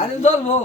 আমি ধরবো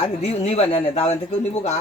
আমি নিবা না দাম থেকে নিবো কা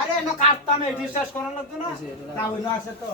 আরে না কাটতাম এই রিসার্চ করার লাগতো না যাও না আছে তো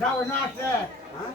যাও না আছে হ্যাঁ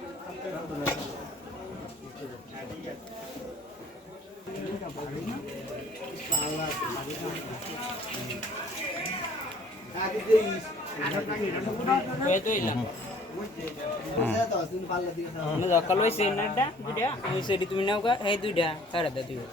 তুমি নাও এই দুইটা সাড়ে দা দিও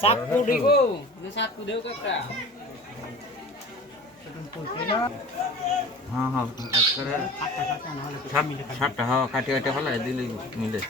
সাকু দিগো সাকু দেও কাকা হ্যাঁ হ্যাঁ করে 7টা হ্যাঁ কাটি কাটি ভালো দিলে মিলে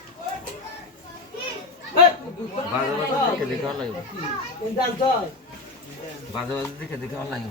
বাজে বাজে দেখে দেখে ভালো লাগবে বাজে বাজে দেখে দেখে ভালো লাগবে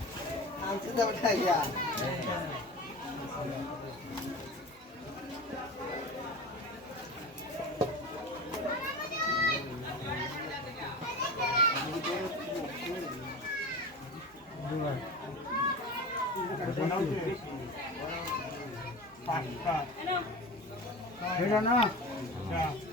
এটা না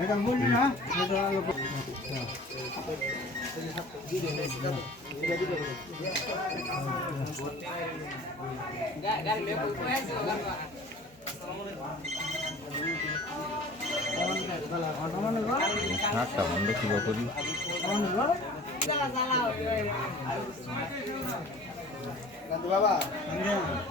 এটা বললি না হাতটা বন্ধ কিবা করি বাবা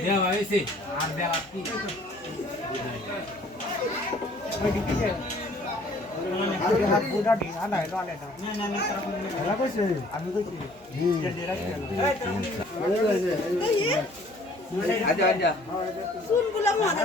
দেওয়া হয়েছে আর দেওয়া কি হাত বুড়া ঢি না না না না না কইছে আমি কইছি আচ্ছা আচ্ছা চুলগুলো মাথা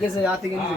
গেছে হাতে কিন্তু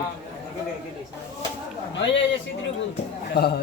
ওই যে সিদ্রি বল হ্যাঁ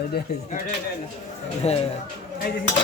এই যে সিদ্রি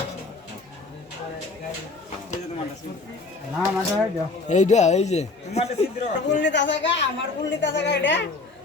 না মাথা দাও এইটা এই যে তোমারটা সিদ্র কুলনি তাসাগা আমার কুলনি তাসাগা এটা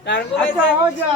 তারপরে আচ্ছা ও যা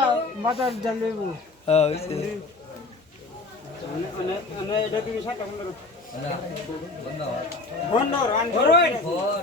মাথা জ্বালেবো হ্যাঁ হইছে মানে এটা কি সাটা বন্ধ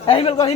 হিমেল কর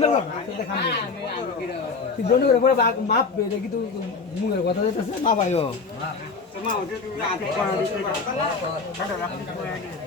তুই বন্ধ করে পরে মাপ দেখি তুই মুখের কথা দিতেছে মা ভাইও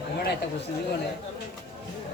আমার এটা বসে জীবনে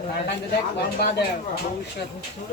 আর ডাঙ্গে দেখ কোন বাদে ভবিষ্যৎ ছোট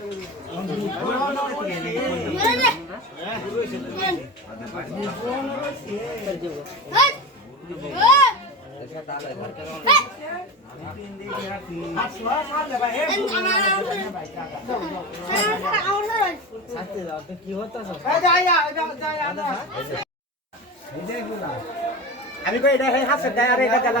আমি কই এটা হাসে দেয় আর এটা জ্বালা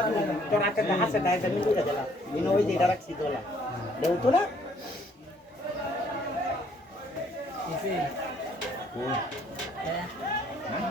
তোর হাতে হাসে দেয় তুমি কইটা জ্বালা মিনো ওই যে এটা রাখছি তোলা দেও তো না হ্যাঁ